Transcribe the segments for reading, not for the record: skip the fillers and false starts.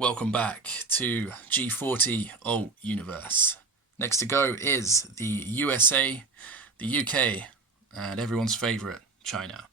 Welcome back to G40 Alt Universe. Next to go is the USA, the UK, and everyone's favourite, China.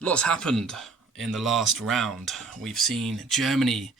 Lots happened in the last round. We've seen Germany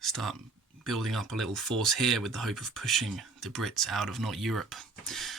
start building up a little force here with the hope of pushing the Brits out of not Europe.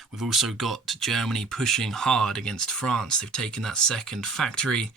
We've also got Germany pushing hard against France. They've taken that second factory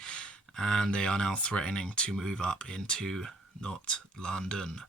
and they are now threatening to move up into not London.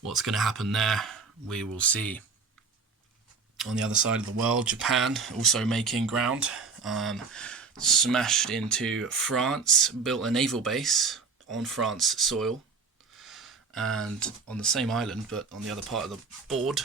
What's going to happen there, we will see. On the other side of the world, Japan also making ground. Smashed into France, built a naval base on France soil, and on the same island but on the other part of the board,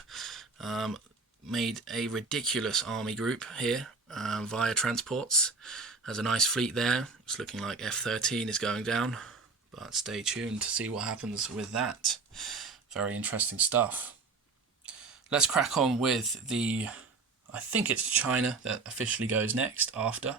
made a ridiculous army group here via transports. Has a nice fleet there. It's looking like F-13 is going down, but stay tuned to see what happens with that. Very interesting stuff. Let's crack on with I think it's China that officially goes next after.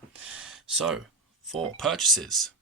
So, for purchases,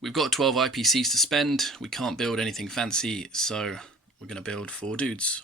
we've got 12 IPCs to spend. We can't build anything fancy, so we're going to build 4 dudes.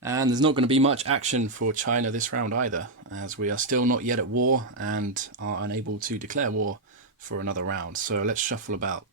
And there's not going to be much action for China this round either, as we are still not yet at war and are unable to declare war for another round. So let's shuffle about.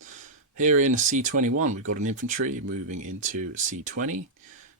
Here in C21 we've got an infantry moving into C20.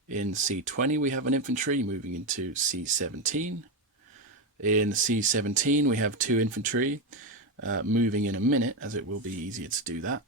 In C20 we have an infantry moving into C17. In C17 we have 2 infantry moving in a minute, as it will be easier to do that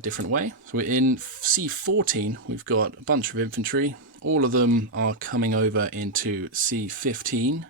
different way. So we're in C14, we've got a bunch of infantry. All of them are coming over into C15.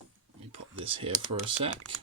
Let me pop this here for a sec.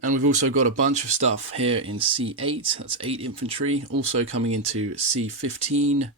And we've also got a bunch of stuff here in C8, that's 8 infantry, also coming into C15.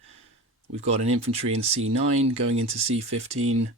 We've got an infantry in C9 going into C15.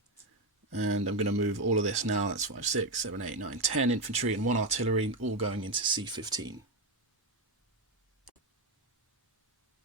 And I'm going to move all of this now, that's 5, 6, 7, 8, 9, 10 infantry and 1 artillery, all going into C15.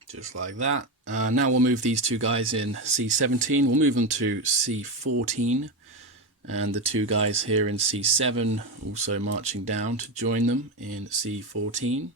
Just like that. Now we'll move these 2 guys in C17, we'll move them to C14. And the 2 guys here in C7 also marching down to join them in C14.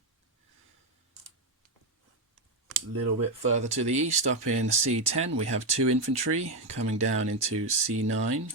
A little bit further to the east, up in C10, we have 2 infantry coming down into C9.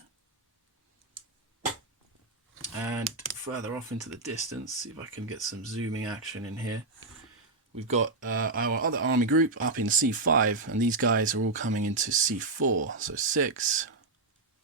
And further off into the distance, see if I can get some zooming action in here. We've got our other army group up in C5, and these guys are all coming into C4. So 6,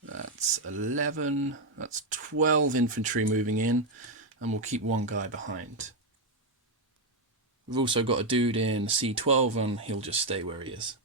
that's 11, that's 12 infantry moving in, and we'll keep 1 guy behind. We've also got a dude in C12, and he'll just stay where he is.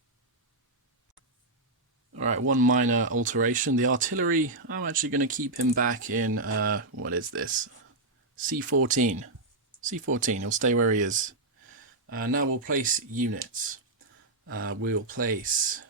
Alright, 1 minor alteration. The artillery, I'm actually going to keep him back in, what is this? C14. C14, he'll stay where he is. Now we'll place units. Let's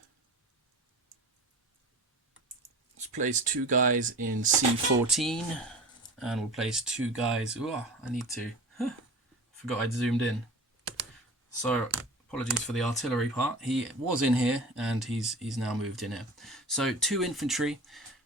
place 2 guys in C14, and we'll place 2 guys. Forgot I'd zoomed in. So apologies for the artillery part. He was in here and he's now moved in here. So 2 infantry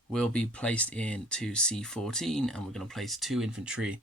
will be placed into C14, and we're going to place 2 infantry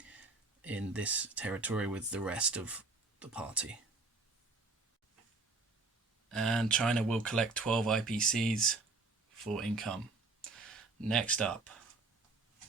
in this territory with the rest of the party. And China will collect 12 IPCs for income. Next up,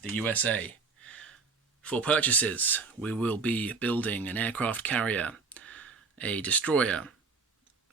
the USA. For purchases, we will be building an aircraft carrier, a destroyer,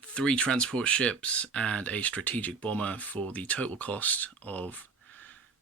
3 transport ships, and a strategic bomber for the total cost of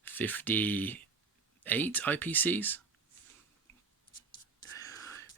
58 IPCs.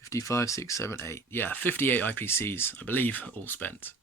55, 6, 7, 8. Yeah, 58 IPCs, I believe, all spent.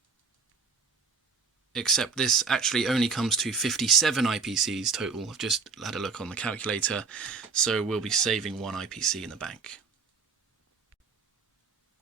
Except this actually only comes to 57 IPCs total. I've just had a look on the calculator, so we'll be saving 1 IPC in the bank.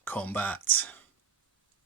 Combat.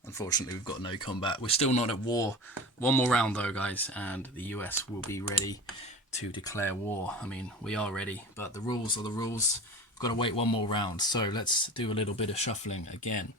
Unfortunately, we've got no combat. We're still not at war. 1 more round though, guys, and the US will be ready to declare war. I mean, we are ready, but the rules are the rules. We've got to wait 1 more round. So let's do a little bit of shuffling again.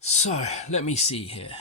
So let me see here.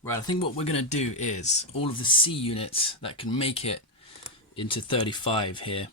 Right, I think what we're going to do is all of the C units that can make it into 35 here,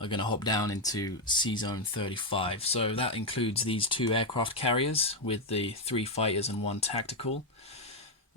are going to hop down into Sea Zone 35. So that includes these 2 aircraft carriers with the 3 fighters and 1 tactical,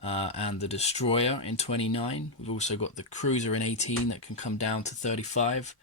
and the destroyer in 29. We've also got the cruiser in 18 that can come down to 35.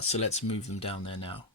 So let's move them down there now.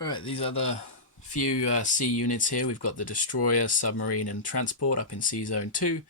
Alright, these are the few sea units here. We've got the destroyer, submarine and transport up in Sea Zone 2.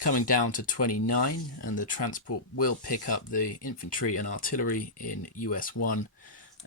Coming down to 29, and the transport will pick up the infantry and artillery in US 1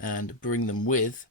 and bring them with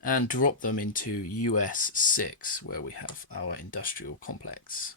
and drop them into US 6, where we have our industrial complex.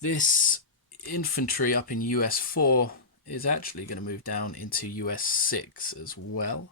This infantry up in US 4 is actually going to move down into US 6 as well.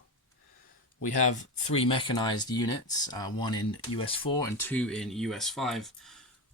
We have 3 mechanized units, 1 in US 4 and 2 in US 5.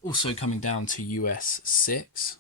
Also coming down to US 6.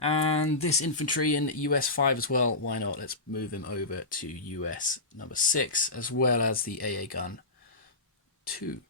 And this infantry in US 5 as well, why not? Let's move him over to US number 6, as well as the AA gun 2.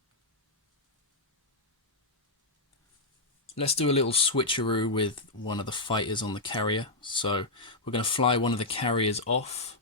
Let's do a little switcheroo with one of the fighters on the carrier. So we're going to fly one of the carriers off.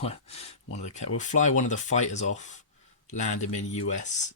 We'll fly one of the fighters off, land him in US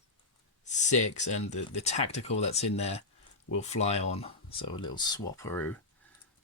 6, and the tactical that's in there will fly on. So a little swapperoo.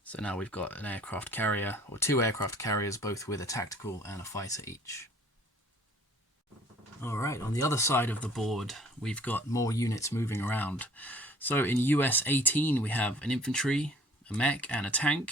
So now we've got an aircraft carrier, or 2 aircraft carriers, both with a tactical and a fighter each. Alright, on the other side of the board, we've got more units moving around. So in US 18, we have an infantry, a mech and a tank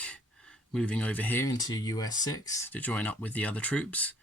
moving over here into US 6 to join up with the other troops.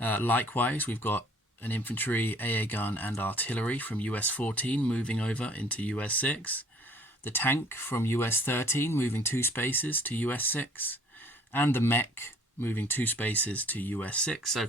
Likewise, we've got an infantry, AA gun and artillery from US 14 moving over into US 6. The tank from US 13 moving 2 spaces to US 6. And the mech moving 2 spaces to US 6. So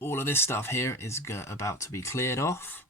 all of this stuff here is about to be cleared off.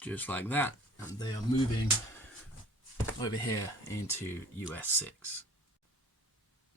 Just like that. And they are moving over here into US 6.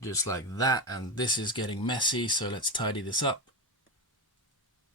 Just like that. And this is getting messy, so let's tidy this up.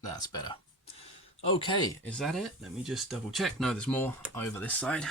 That's better. Okay, is that it? Let me just double check. No, there's more over this side.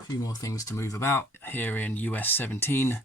A few more things to move about. Here in US 17,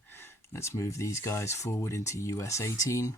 let's move these guys forward into US 18.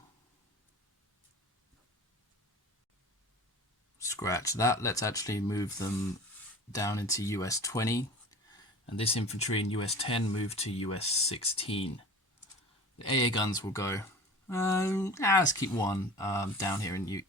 Scratch that. Let's actually move them down into US 20. And this infantry in US 10 move to US 16. The AA guns will go. Let's keep one down here in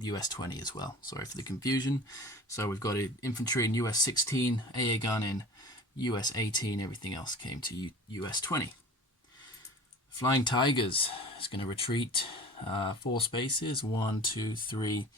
US 20 as well. Sorry for the confusion. So we've got infantry in US 16, AA gun in US 18, everything else came to US 20. Flying Tigers is going to retreat 4 spaces, 1, 2, 3,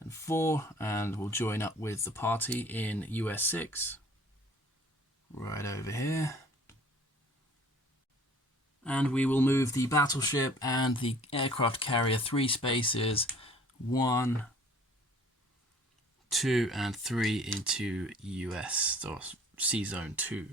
and 4, and we'll join up with the party in US 6, right over here. And we will move the battleship and the aircraft carrier 3 spaces, 1, 2, and 3 into US, or Sea Zone 2.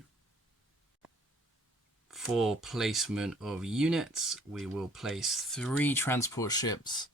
For placement of units, we will place 3 transport ships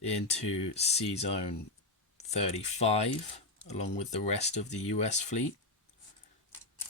into Sea Zone 35, along with the rest of the US fleet.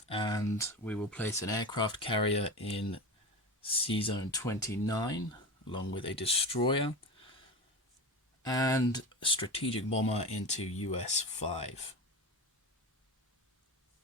And we will place an aircraft carrier in Sea Zone 29, along with a destroyer, and a strategic bomber into US 5.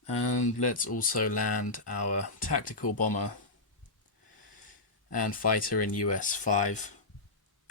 And let's also land our tactical bomber and fighter in US 5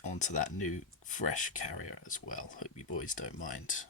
onto that new fresh carrier as well. Hope you boys don't mind.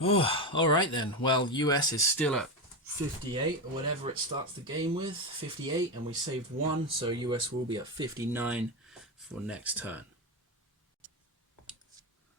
Oh, alright then. Well, US is still at 58 or whatever it starts the game with. 58, and we saved 1, so US will be at 59 for next turn.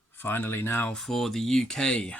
Finally now for the UK.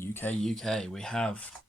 UK, we have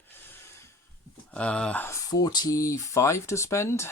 45 to spend,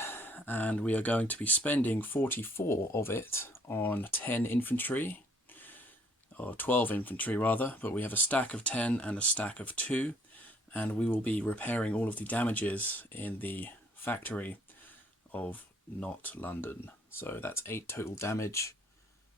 and we are going to be spending 44 of it on 10 infantry, or 12 infantry rather, but we have a stack of 10 and a stack of 2, and we will be repairing all of the damages in the factory of Not London. So that's 8 total damage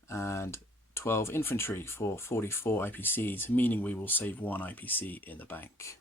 and 12 infantry for 44 IPCs, meaning we will save 1 IPC in the bank.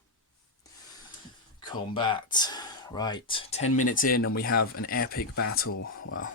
Combat. Right, 10 minutes in and we have an epic battle. Well,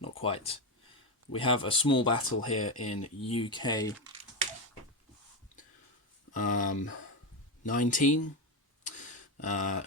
not quite. We have a small battle here in UK 19,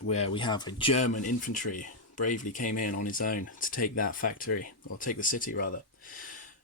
where we have a German infantry bravely came in on his own to take that factory, or take the city rather.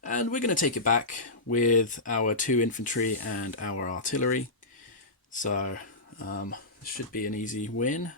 And we're going to take it back with our 2 infantry and our artillery. So it should be an easy win.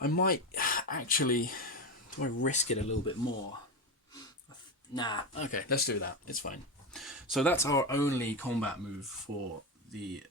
I might actually, do I risk it a little bit more? Nah, okay, let's do that. It's fine. So that's our only combat move for the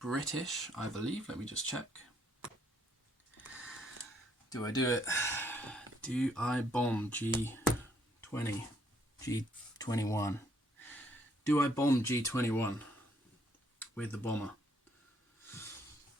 British, I believe. Let me just check. Do I do it? Do I bomb G20? G21? Do I bomb G21 with the bomber?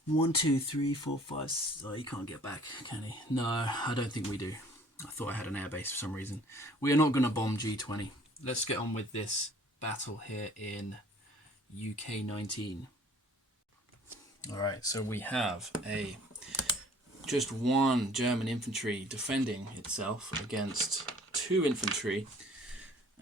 1, 2, 3, 4, 5. Oh, he can't get back, can he? No, I don't think we do. I thought I had an airbase for some reason. We are not going to bomb G20. Let's get on with this battle here in UK 19. Alright, so we have just 1 German infantry defending itself against 2 infantry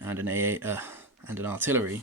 and an artillery.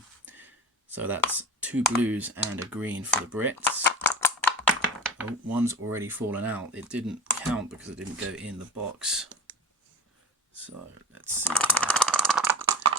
So that's 2 blues and a green for the Brits. Oh, one's already fallen out. It didn't count because it didn't go in the box. So let's see here.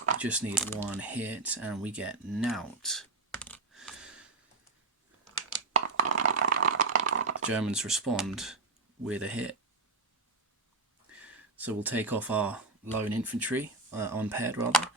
We just need 1 hit and we get knout. The Germans respond with a hit. So we'll take off our lone infantry, unpaired rather,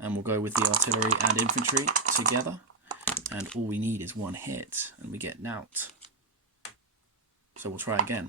and we'll go with the artillery and infantry together. And all we need is 1 hit and we get knout. So we'll try again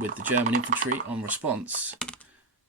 with the German infantry on response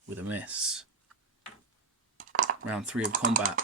with a miss. Round 3 of combat.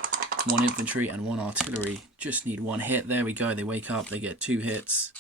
1 infantry and 1 artillery. Just need 1 hit. There we go. They wake up. They get 2 hits.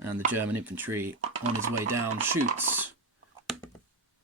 And the German infantry on his way down shoots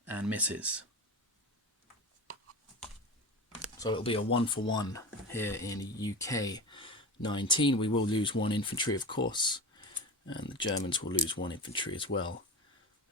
and misses. So it'll be a 1-for-1 here in UK 19. We will lose 1 infantry, of course. And the Germans will lose 1 infantry as well.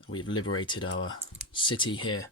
We've liberated our city here.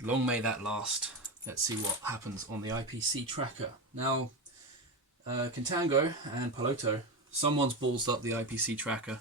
Long may that last. Let's see what happens on the IPC tracker. Now, Contango and Piloto, someone's ballsed up the IPC tracker.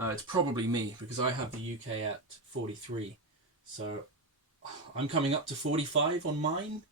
It's probably me, because I have the UK at 43. So I'm coming up to 45 on mine.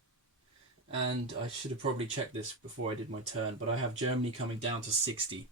And I should have probably checked this before I did my turn, but I have Germany coming down to 60.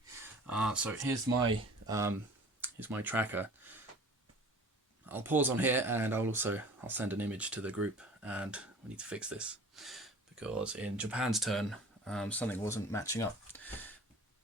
So here's my tracker. I'll pause on here and I'll send an image to the group, and we need to fix this because in Japan's turn something wasn't matching up.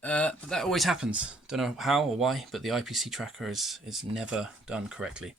But that always happens. Don't know how or why, but the IPC tracker is never done correctly.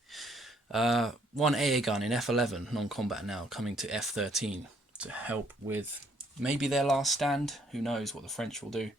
1 AA gun in F11 non-combat now coming to F13 to help with maybe their last stand. Who knows what the French will do.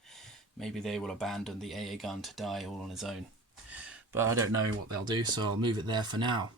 Maybe they will abandon the AA gun to die all on his own. But I don't know what they'll do, so I'll move it there for now.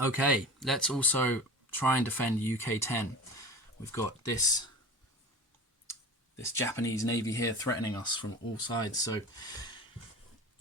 Okay, let's also try and defend UK 10. We've got this Japanese navy here threatening us from all sides. So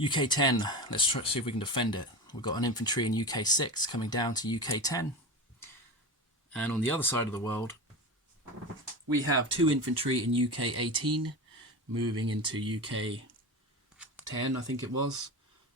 UK 10, let's try see if we can defend it. We've got an infantry in UK 6 coming down to UK 10. And on the other side of the world, we have 2 infantry in UK 18 moving into UK 10, I think it was.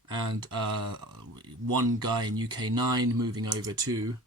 And 1 guy in UK 9 moving over to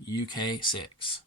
UK 6.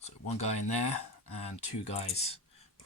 So 1 guy in there and 2 guys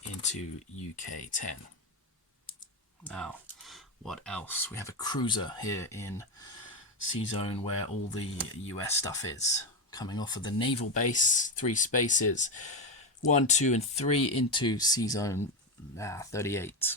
into UK 10. Now, what else? We have a cruiser here in C zone where all the US stuff is. Coming off of the naval base, 3 spaces, 1, 2, and 3 into C zone 38.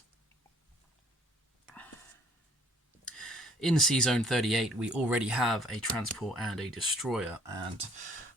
In C zone 38, we already have a transport and a destroyer, and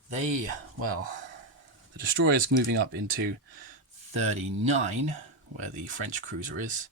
the destroyer's moving up into 39, where the French cruiser is.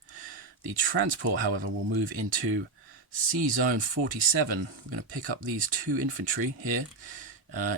The transport, however, will move into C zone 47. We're going to pick up these 2 infantry here,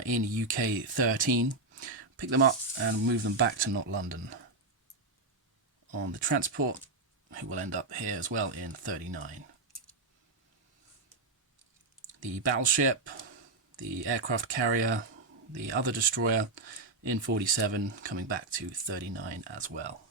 in UK 13. Pick them up and move them back to Not London on the transport, who will end up here as well in 39. The battleship, the aircraft carrier, the other destroyer in 47, coming back to 39 as well.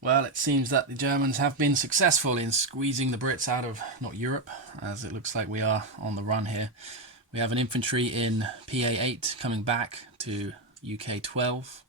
Well, it seems that the Germans have been successful in squeezing the Brits out of, not Europe, as it looks like we are on the run here. We have an infantry in PA8 coming back to UK 12.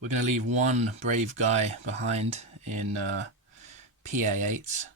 We're going to leave one brave guy behind in PA8.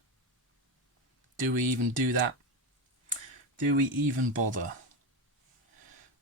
Do we even do that? Do we even bother?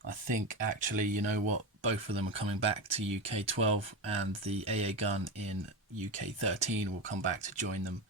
I think actually, you know what, both of them are coming back to UK 12, and the AA gun in UK 13 will come back to join them.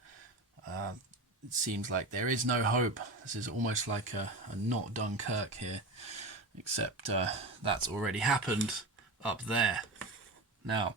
It seems like there is no hope. This is almost like a not Dunkirk here, except that's already happened up there. Now,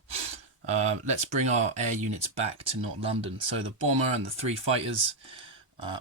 let's bring our air units back to Not London. So the bomber and the 3 fighters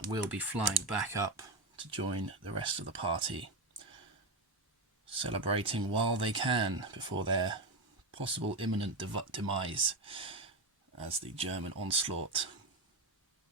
will be flying back up to join the rest of the party, celebrating while they can before their possible imminent demise as the German onslaught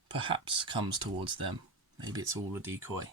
perhaps comes towards them. Maybe it's all a decoy.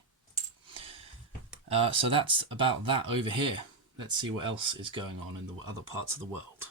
So that's about that over here. Let's see what else is going on in the other parts of the world.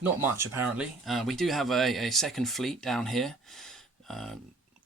Not much, apparently. We do have a second fleet down here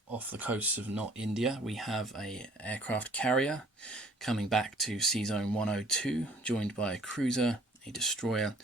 off the coast of not India. We have a aircraft carrier coming back to Sea Zone 102, joined by a cruiser, a destroyer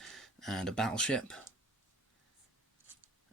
and a battleship.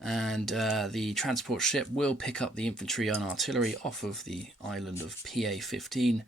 And the transport ship will pick up the infantry and artillery off of the island of PA15,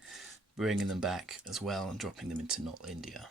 bringing them back as well and dropping them into Not India,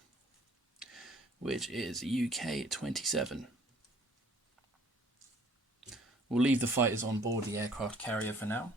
which is UK 27. We'll leave the fighters on board the aircraft carrier for now.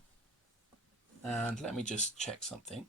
And let me just check something.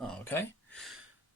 Oh, okay.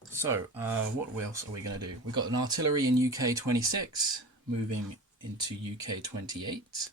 So, what else are we going to do? We've got an artillery in UK 26, moving into UK 28.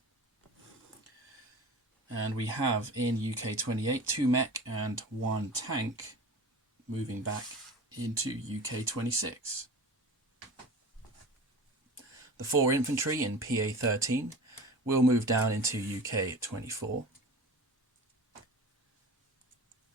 And we have in UK 28 2 mech and 1 tank moving back into UK 26. The 4 infantry in PA 13 will move down into UK 24.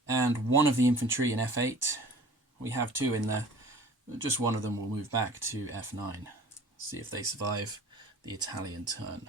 And 1 of the infantry in F8, we have 2 in there, just 1 of them will move back to F9. See if they survive the Italian turn.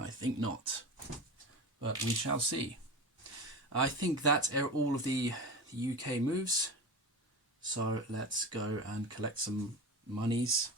I think not, but we shall see. I think that's all of the UK moves, so let's go and collect some monies,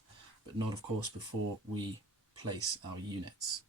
but not of course before we place our units.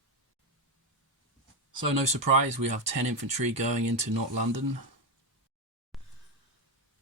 So no surprise, we have 10 infantry going into Not London.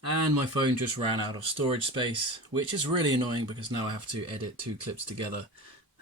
And my phone just ran out of storage space, which is really annoying because now I have to edit 2 clips together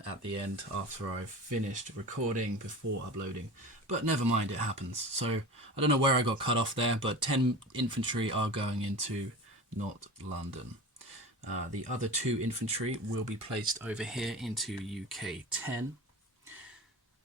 at the end after I've finished recording before uploading. But never mind, it happens. So I don't know where I got cut off there, but 10 infantry are going into Not London. The other 2 infantry will be placed over here into UK 10,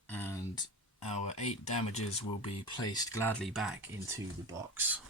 and our 8 damages will be placed gladly back into the box.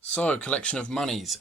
So, collection of monies.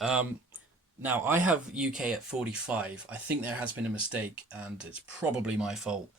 Now, I have UK at 45. I think there has been a mistake, and it's probably my fault.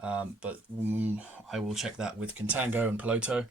But I will check that with Contango and Piloto.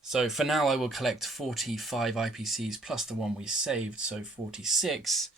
So for now, I will collect 45 IPCs plus the one we saved, so 46.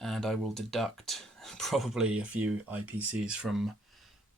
And I will deduct probably a few IPCs from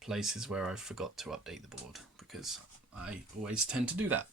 places where I forgot to update the board, because I always tend to do that.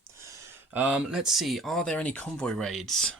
Let's see, are there any convoy raids?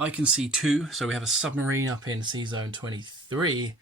I can see 2, so we have a submarine up in Sea Zone 23,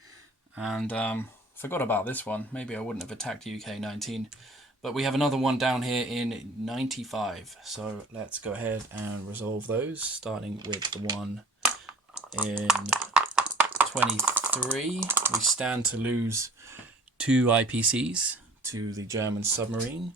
and forgot about this one. Maybe I wouldn't have attacked UK 19, but we have another one down here in 95, so let's go ahead and resolve those, starting with the one in 23. We stand to lose 2 IPCs to the German submarine,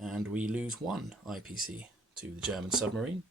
and we lose 1 IPC to the German submarine.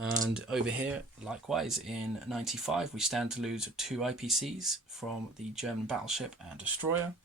And over here, likewise, in 95, we stand to lose 2 IPCs from the German battleship and destroyer.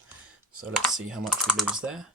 So let's see how much we lose there.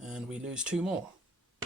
and we lose 2 more.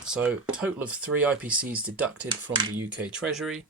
So total of 3 IPCs deducted from the UK Treasury,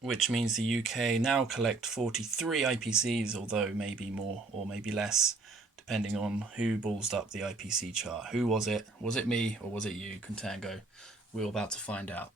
which means the UK now collect 43 IPCs, although maybe more or maybe less, depending on who ballsed up the IPC chart. Who was it? Was it me or was it you, Contango? We're about to find out.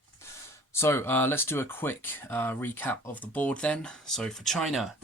So let's do a quick recap of the board then. So for China,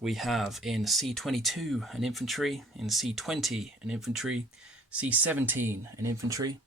we have in C22 an infantry, in C20 an infantry, C17 an infantry.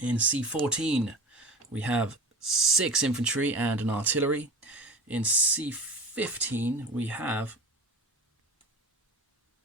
In C14 we have 6 infantry and an artillery. In C15 we have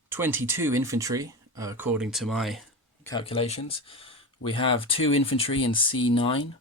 22 infantry, according to my calculations. We have 2 infantry in C9.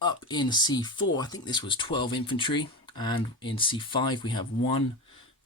Up in C4, I think this was 12 infantry, and in C5 we have 1.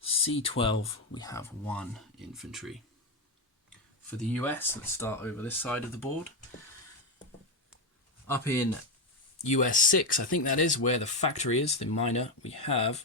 C12 we have 1 infantry. For the US, let's start over this side of the board. Up in US 6, I think that is where the factory is, the minor, we have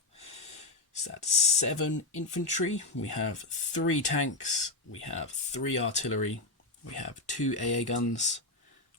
7 infantry, we have 3 tanks, we have 3 artillery, we have 2 AA guns,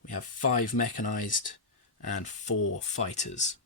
we have 5 mechanized, and 4 fighters.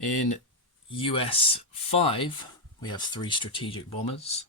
In US 5, we have 3 strategic bombers.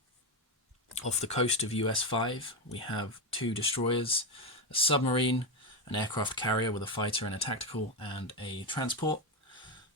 Off the coast of US 5, we have 2 destroyers, a submarine, an aircraft carrier with a fighter and a tactical, and a transport.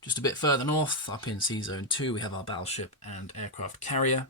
Just a bit further north, up in Sea Zone 2, we have our battleship and aircraft carrier.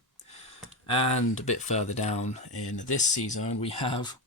And a bit further down in this sea zone, we have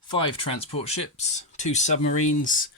5 transport ships, 2 submarines,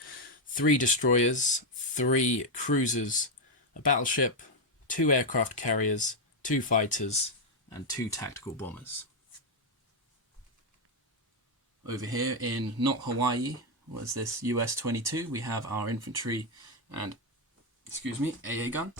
3 destroyers, 3 cruisers, a battleship, 2 aircraft carriers, 2 fighters, and 2 tactical bombers. Over here in not Hawaii was this US 22. We have our infantry and, AA gun.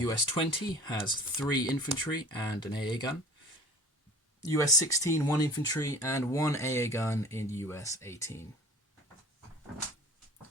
US 20 has 3 infantry and an AA gun. US 16, 1 infantry and 1 AA gun in US 18.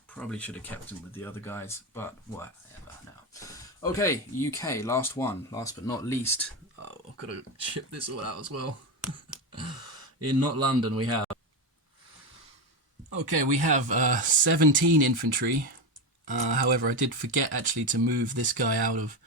Probably should have kept them with the other guys, but whatever now. Okay, UK, last but not least. Oh, I've got to ship this all out as well. In not London we have. Okay, we have 17 infantry. However, I did forget actually to move this guy out of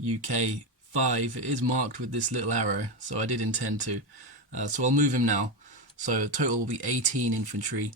UK 5. It is marked with this little arrow, so I did intend to. So I'll move him now. So total will be 18 infantry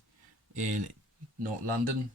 in not London,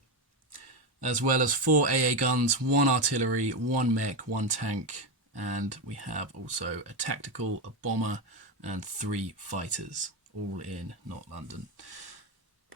as well as 4 AA guns, 1 artillery, 1 mech, 1 tank, and we have also a tactical, a bomber, and 3 fighters, all in not London.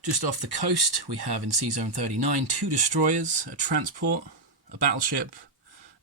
Just off the coast, we have in Sea Zone 39 2 destroyers, a transport, a battleship,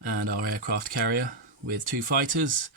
and our aircraft carrier with 2 fighters,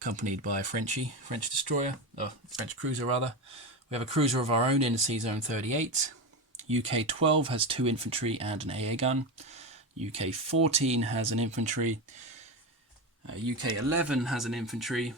accompanied by a French destroyer, French cruiser rather. We have a cruiser of our own in Sea Zone 38. UK 12 has 2 infantry and an AA gun. UK 14 has an infantry. UK 11 has an infantry.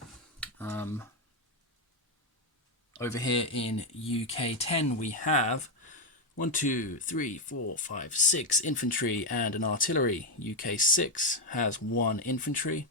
Over here in UK 10 we have 6 infantry and an artillery. UK 6 has 1 infantry.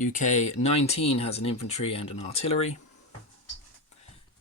UK 19 has an infantry and an artillery.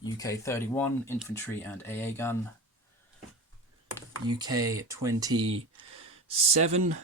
UK 31 infantry and AA gun. UK 27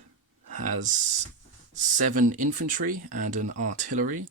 has 7 infantry and an artillery,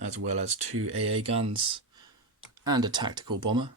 as well as 2 AA guns and a tactical bomber.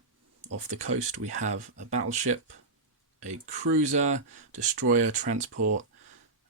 Off the coast we have a battleship, a cruiser, destroyer, transport,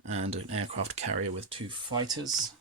and an aircraft carrier with 2 fighters.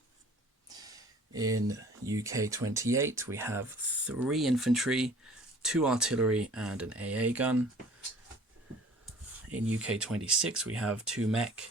In UK 28 we have 3 infantry, 2 artillery and an AA gun. In UK 26 we have 2 mech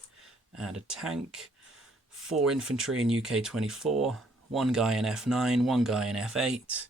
and a tank, 4 infantry in UK 24, 1 guy in F9, 1 guy in F8.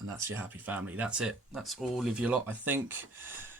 And that's your happy family. That's it. That's all of your lot, I think.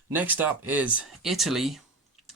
Next up is Italy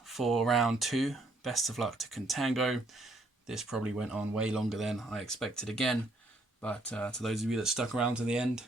for round 2. Best of luck to Contango. This probably went on way longer than I expected again. But to those of you that stuck around to the end,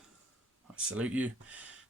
I salute you.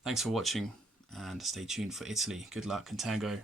Thanks for watching and stay tuned for Italy. Good luck, Contango.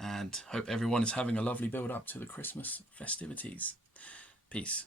And hope everyone is having a lovely build up to the Christmas festivities. Peace.